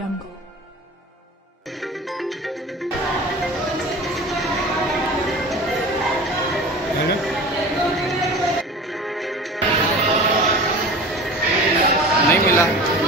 Jungle.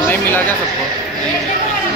नहीं मिला क्या सबको?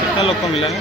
कितना लोग को मिला है?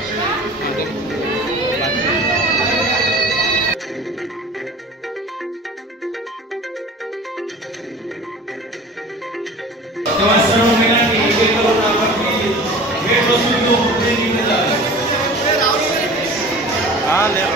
हाँ ले रहा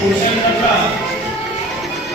पोषण करता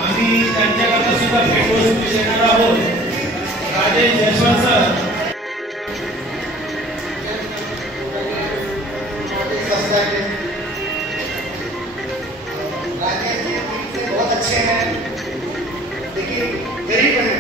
आम्ही त्यांच्याकरता सुद्धा भेटवस्तू देणार आहोत. राजेश जयस्वाल सर राजेश जी बहुत अच्छे हैं, लेकिन गरीब हैं.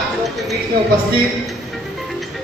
आप लोग के बीच में उपस्थित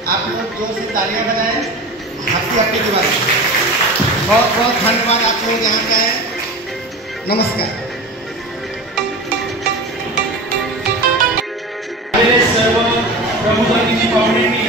आप लोग जोर से तालियां बजाएं. आपकी दीवार बहुत बहुत धन्यवाद. आप लोग यहाँ पे आए. नमस्कार. सर्व प्रमुखांची पाहुण्यांनी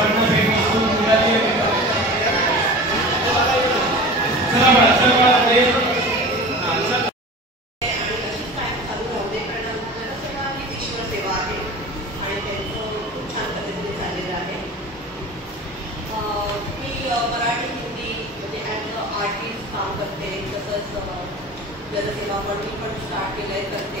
जनसेवा पण स्टार्ट केलं आहे. करते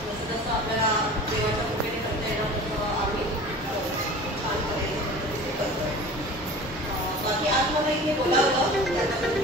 जसं जसं आपल्याला देवाच्या कृपेने करता येणार तसं आम्ही छान करतो. बाकी आज मला इथे बोलावलं त्याबद्दल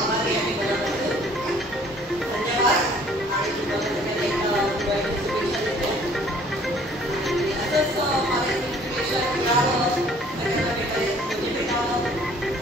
आभारी आहे. बोलावलं धन्यवाद आणि तुम्हाला सगळ्यांना शुभेच्छा देते. असंच मला इन्फॉर्मेशन मिळावं, सगळ्यांना भेटावं,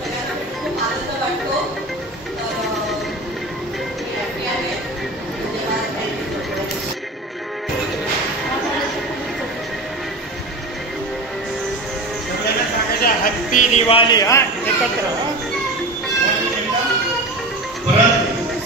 सगळ्यांना भेटून खूप आनंद वाटतो. हॅपी दिवाळी. हा एकत्र परत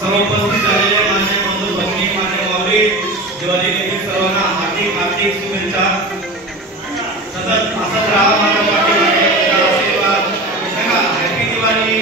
सर्व उपस्थित झालेले माझे बंधू भगिनी माझे वावरे दिवाळी देखील सर्वांना हार्दिक हार्दिक शुभेच्छा. सतत असत राहा माझ्या पाठीमागे. आशीर्वाद सांगा. Happy Diwali,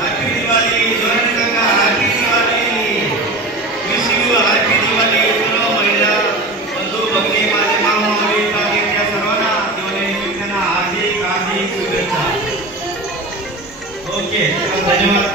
happy Diwali. जोराने सांगा happy Diwali. Wish you happy Diwali. सर्व महिला बंधू भगिनी माझे मामावरी त्या सर्वांना दिवाळी निमित्तानं हार्दिक हार्दिक शुभेच्छा. ओके धन्यवाद.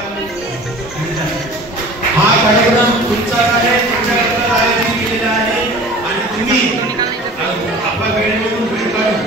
हा कार्यक्रम तुमचा आहे, तुमच्याकरता आयोजित केलेला आहे आणि तुम्ही आपल्या वेळेमधून वेळ काढून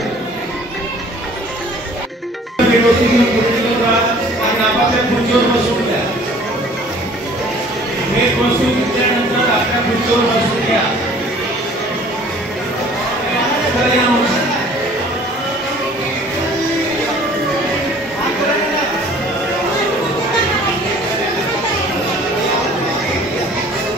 आपापल्या खुर्चीवर बसून घ्या. एक वस्तू घेतल्यानंतर आपल्या खुर्चीवर बसून घ्या.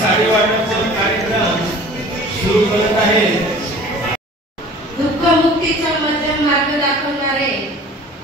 साडी वाटपचा कार्यक्रम सुरू करत आहे. दुःखमुक्तीचा मध्यम मार्ग दाखवणारे,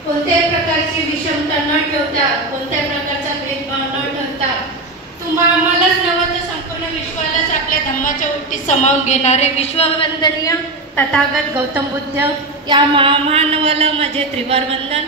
कोणत्याही प्रकारची विषमता न ठेवता, कोणत्याही प्रकारचा भेदभाव न ठेवता आम्हालाच नव्हे तर संपूर्ण विश्वालाच आपल्या धम्माच्या ओटीत सामावून घेणारे विश्ववंदनीय तथागत गौतम बुद्ध या महामानवाला माझे त्रिवार वंदन.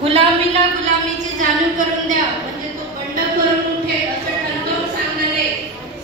गुलामीला गुलामीची जाणीव करून द्या, म्हणजे तो बंड करून उठे असं ठणकावून सांगणारे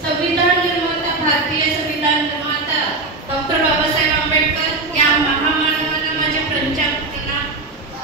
संविधान निर्माता, भारतीय संविधान निर्माता डॉक्टर बाबासाहेब आंबेडकर या महामानवाला माझे प्रणाम.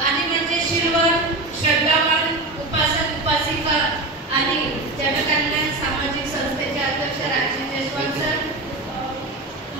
आणि म्हणजे शिरवर श्रद्धावान उपासक उपासिका आणि जनकल्याण सामाजिक संस्थेचे अध्यक्ष राजेश जयस्वाल सर,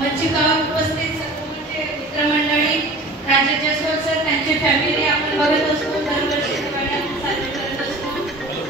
मंचिकावर उपस्थित सर्व म्हणजे मित्रमंडळी, राजेश जयस्वाल सर त्यांची फॅमिली आपण बघत असतो, दरवर्षी दिवाळी आपण साजरी करत असतो.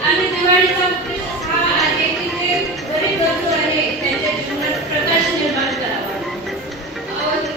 आणि दिवाळीचा उद्देश हा आहे की जे गरीब गरजू आहे त्यांच्या जीवनात प्रकाश निर्माण करावा,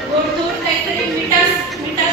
गोडधोड काहीतरी मिठास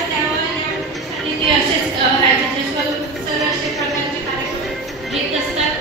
द्यावा या उद्देशाने ते असेच राजेश जयस्वाल सर असे प्रकारचे कार्यक्रम घेत असतात.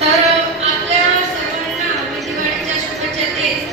तर आपल्या सर्वांना मी दिवाळीच्या शुभेच्छा देत.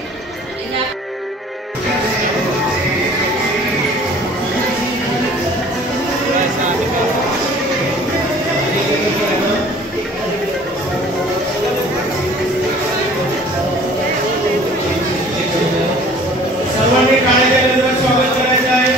सर्वांनी टाळ्या वाजवून स्वागत करायचं आहे.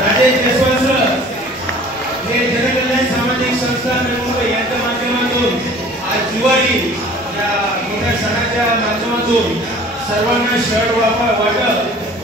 राजेश जयस्वाल सर हे जनकल्याण सामाजिक संस्था मुंबई यांच्या माध्यमातून आज दिवाळी या मोठ्या सणाच्या माध्यमातून सर्वांना शर्ट वाटप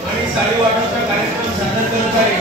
आणि साडी वाटपचा कार्यक्रम सादर करत आहे.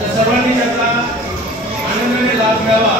तर सर्वांनी त्याचा आनंदाने लाभ घ्यावा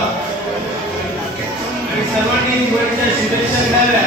आणि सर्वांनी दिवाळीच्या शुभेच्छा द्याव्या.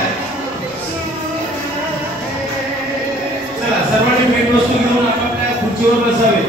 चला सर्वांनी भेटवस्तू घेऊन आपापल्या खुर्चीवर बसावे.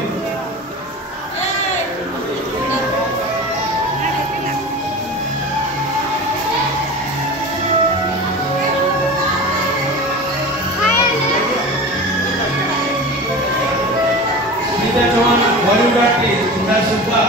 सुद्धा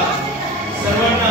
सर्वांना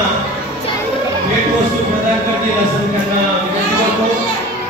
भेटवस्तू प्रदान करतील असं त्यांना विनंती करतो.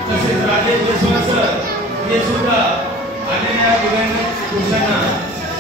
तसेच राजेश जयस्वाल सर हे सुद्धा आलेल्या दिव्यांग पुरुषांना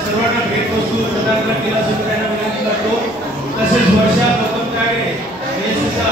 सर्वांना भेटवस्तू प्रदान करतील असं त्यांना विनंती करतो. तसेच वर्षा गौतम ताडे हे सुद्धा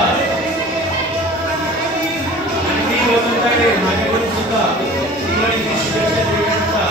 आणि मी गौतम ताडे माझ्याकडून सुद्धा दिवाळीची शुभेच्छा देण्याचा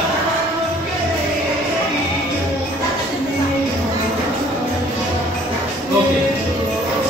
ओके.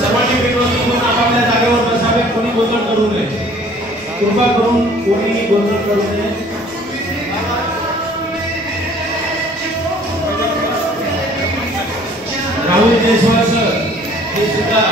सर्वांनी भेटवस्तू घेऊन आपापल्या जागेवर बसावे. कोणी गोंधळ करू नये, कृपा करून कोणीही गोंधळ करू नये. राहुल जयस्वाल सर हे सुद्धा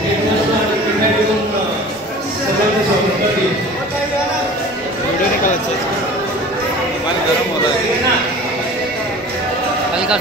भेटवस्तू आणि पेंड्या घेऊन सर्वांचे स्वागत करतील. व्हिडिओ निकालायचा पाणी गरम हो रहा है. हल्का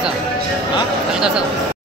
सा